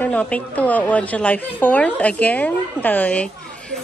Nó nói với tôi on July 4th again đời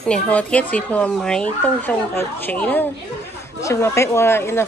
nè hồ thiết gì hồ máy tôi dùng ở chế đó chúng nó bé in the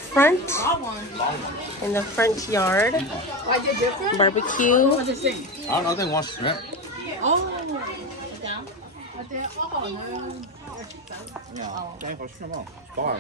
front yard barbecue. I don't know, they want shrimp. Yeah, they want shrimp on. Star.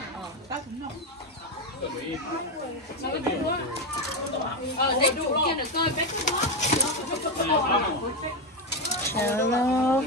Hello.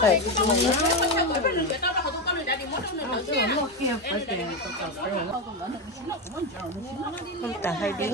Phải không ta hay đi.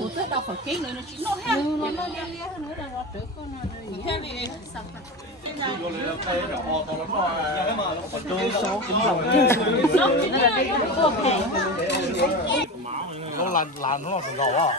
Nó làn nó thành gầu à?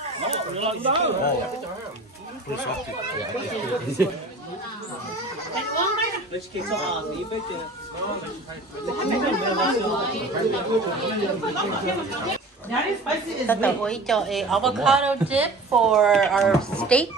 Tata oi cho a avocado dip for our steak.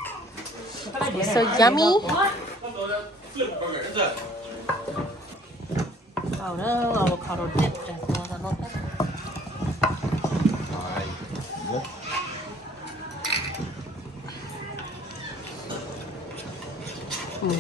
So yummy. Oh no, avocado dip.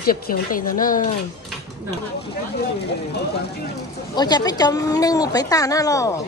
Chụp kiểu tay rồi nè. Ôi chả phải chấm nên một phải tà na lo.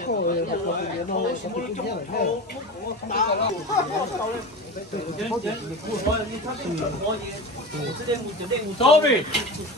Toby,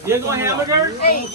you go hamburger? Hey.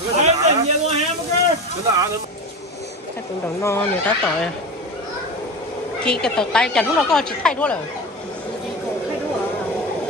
Ivan, you go hamburger? Cái tụi đầu no này ta tội à. Khi cái tờ tay chẳng nó có chỉ thay đũa rồi.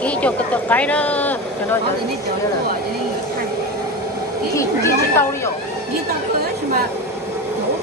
Khi cho cái tờ tay đó cho nó cho đi chơi là. Khi chỉ tao đi rồi. Đi tao cơ mà.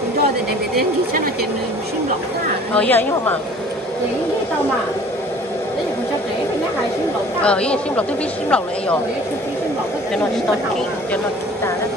Cũng cho để về đến khi nó trên xin lọc ra. Vậy nhưng mà. Đi tao mà. Đấy là cho trẻ cái hai xin lọc. Vậy xin lọc tôi xin lọc lại rồi. Cho nó tôi kỹ cho nó ta đó.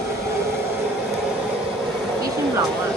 Cái xin lọc à.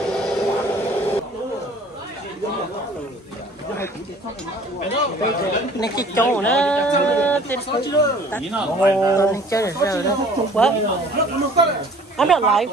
Này cái chỗ nó tên này chơi được rồi đó quá anh được lại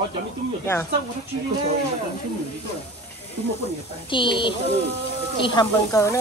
thì hamburger nó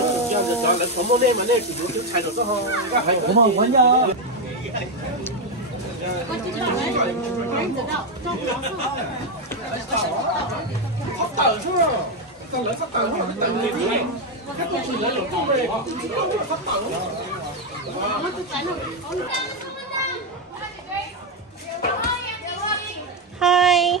Hi.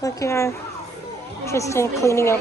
Look at Tristan cleaning up.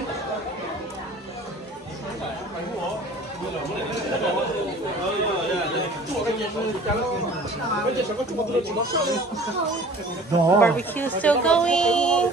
Barbecue still going.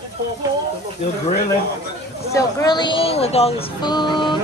Still grilling. Still grilling with all this food.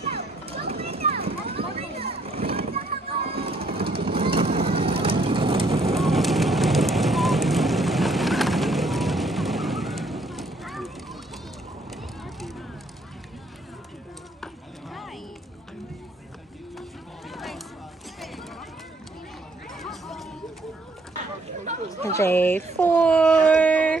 J4.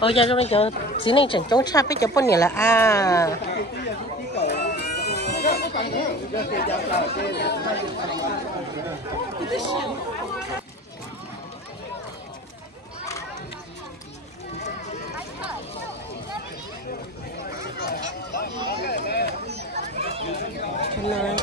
Ôi giờ rồi giờ chỉ nên chỉnh chống chạp với cho bọn này là à.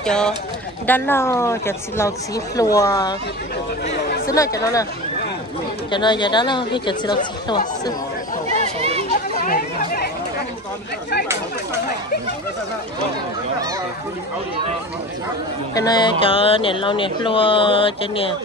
Cho đó lo cho xí lau xí lùa xí nào cho nó nè cho nó giờ đó lo cái cho xí lau xí lùa xí cái này cho nè lâu nè lúa cho nè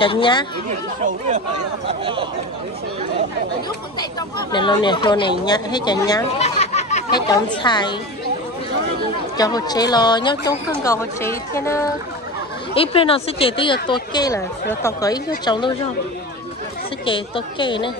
cho nhá nè lâu nè lúa này nhá hết cho nhá hết cho xài cho hột chế lo nhớ trong không có hột chế thế nữa ít bên nó sẽ chế tớiตัวkê là nó tao có ít trong đâu cho sẽ chếตัวkê nữa.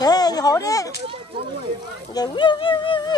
Hey, you hold it. Yeah,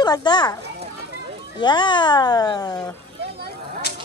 like that. Yeah.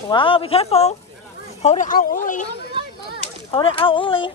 Wow, be careful. Hold it out only. Hold it out only.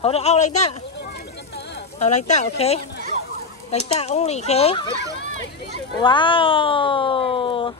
Hold it out like that. Oh, like that, okay? Like that only, okay? Wow.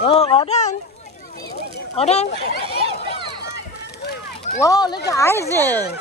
Oh, all done. All done. Whoa, look at Aizen.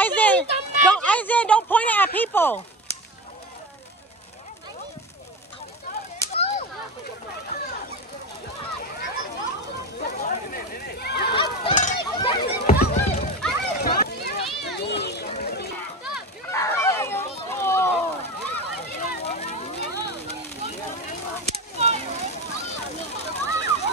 Aizen, don't point it at people.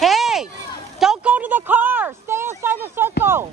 Hey, don't go to the car. Stay inside the circle.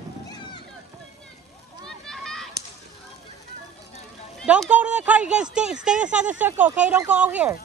Don't go to the car. You guys stay inside the circle, okay? Don't go out here.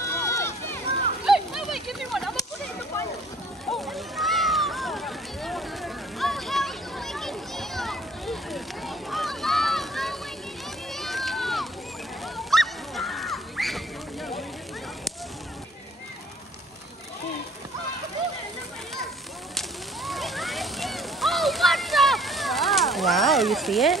Wow, you see it?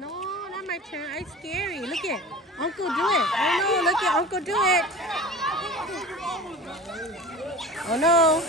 No, not my turn. It's scary. Look at Uncle do it. Oh no, look at Uncle do it. Oh no.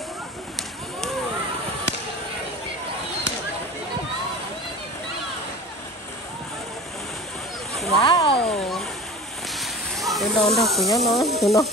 Wow. Nó.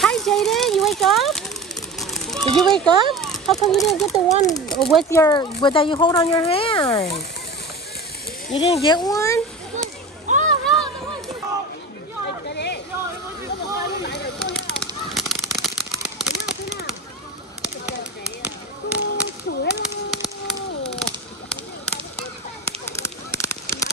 Hi, Jaden. You wake up? Did you wake up? How come you didn't get the one with that you hold on your hand? You didn't get one?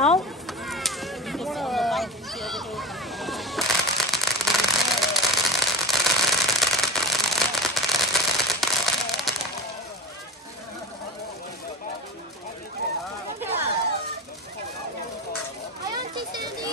help? Hi, Auntie Sandy.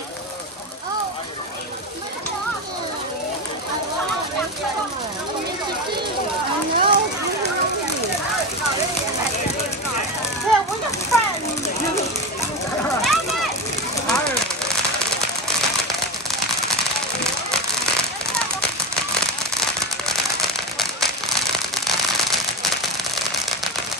Yeah, we're your friends.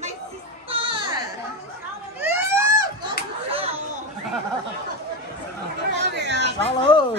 My sister. Hello.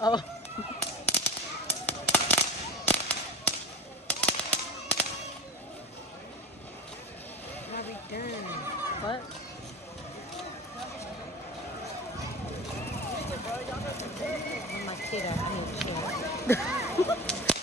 Oh. What?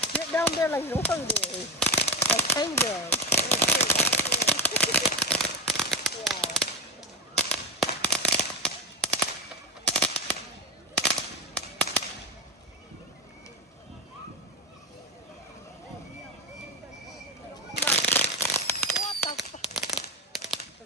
Sit down there like no hungry. Like hunger.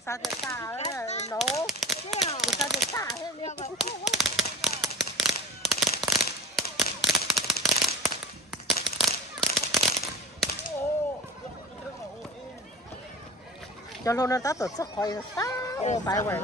Sao cho xả đấy nấu sao cho xả thế này cho luôn nó tắt tổ chức khỏi sao phải vậy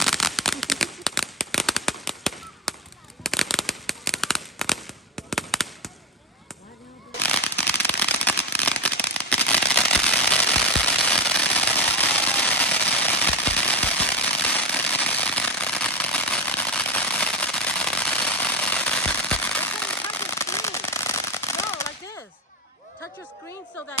touch your screen so that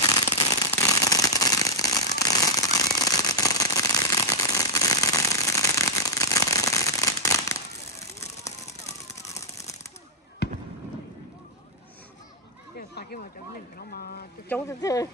chống thế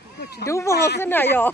đúng vô thế này rồi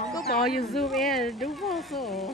có bỏ you zoom in đúng vô số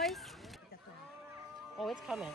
boys. Oh, it's coming.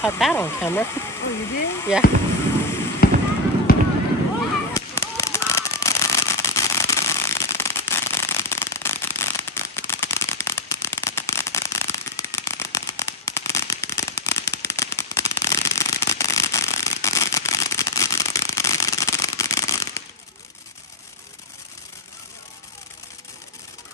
Caught that on camera. Oh, you did? Yeah.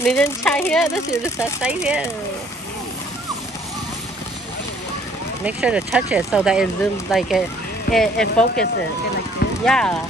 Mình nên try here. This is the side here. Make sure to touch it so that it zooms, like it focuses. Like this? Yeah.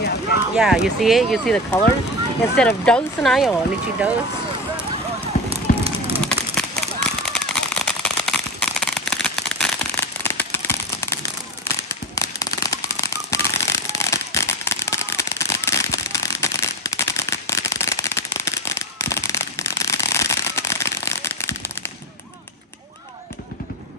Yeah, okay. Yeah, you see it? You see the colors? Instead of dos na yo, nichi dos.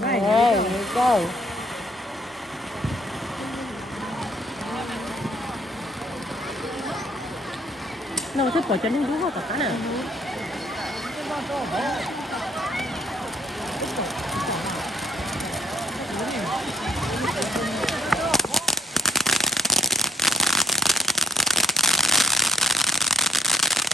There you go. No, thế bỏ cho nên đúng không cả nè.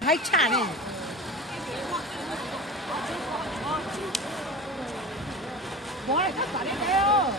Hay chả này. Bố này cắt quả đi theo.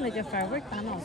Like a fabric panel.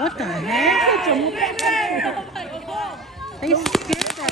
What the heck? They scared that.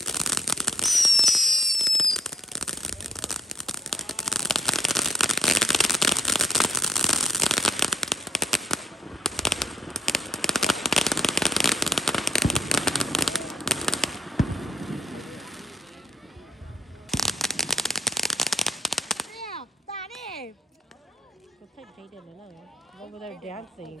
Over there dancing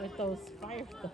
with those fire stuff.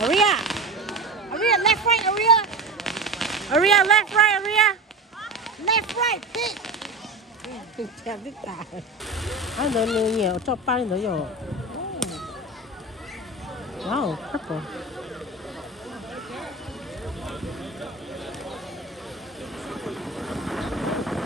Aria! Aria, left, right, Aria. Aria, left, right, Aria! Left, right, hit. Chạm đứt tả. Anh nói nhiều, cho ba lên đó rồi. Wow, purple.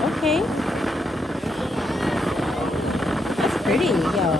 Okay. That's pretty, yo.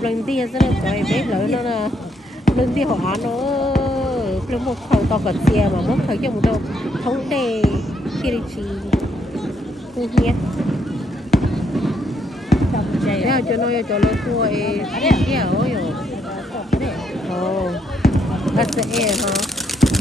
Lần tia rất là có bé lớn nó là lần tia họ nó lên một khẩu to cỡ xe mà mất khởi cho một đâu thống đề kia chỉ khu nhé đấy cho nó cho nó thua cái ở rồi oh that's the air huh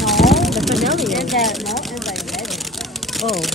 No. that's the nail Is that no? Is that red? oh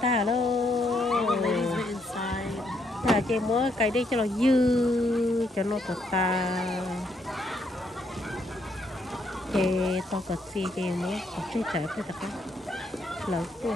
ta đâu ta chơi múa cái đi cho nó dư cho nó thật ta chơi to cật xì chơi múa học chơi trẻ phải thật đó lớn tua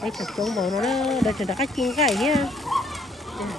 ấy thật trốn bộ nó đó để cho các chiên cái nhá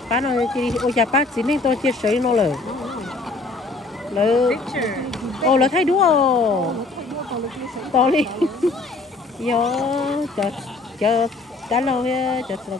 bác nói chơi ôi cha bác chỉ nên tôi chia sẻ nó lời lời ô là thấy đúng không to đi yo chờ đã lâu ha chờ thôi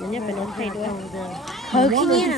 mình nhớ phải nói thay đuôi Hơi khi nhé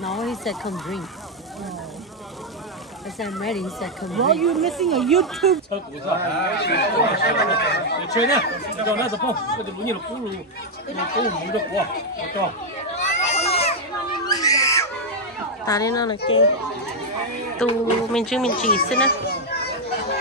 No, he said come drink. I said I'm ready, he said come drink. you missing a YouTube 车骨是吧？你确定？叫那是不？这就你的咕噜，你咕噜你的锅，到。 ta đi nó là chơi tu mình chỉ xin á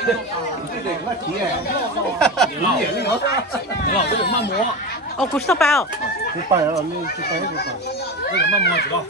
你老这个慢磨， 哦，不是包。就掰了，那就掰就掰。这个慢磨知道。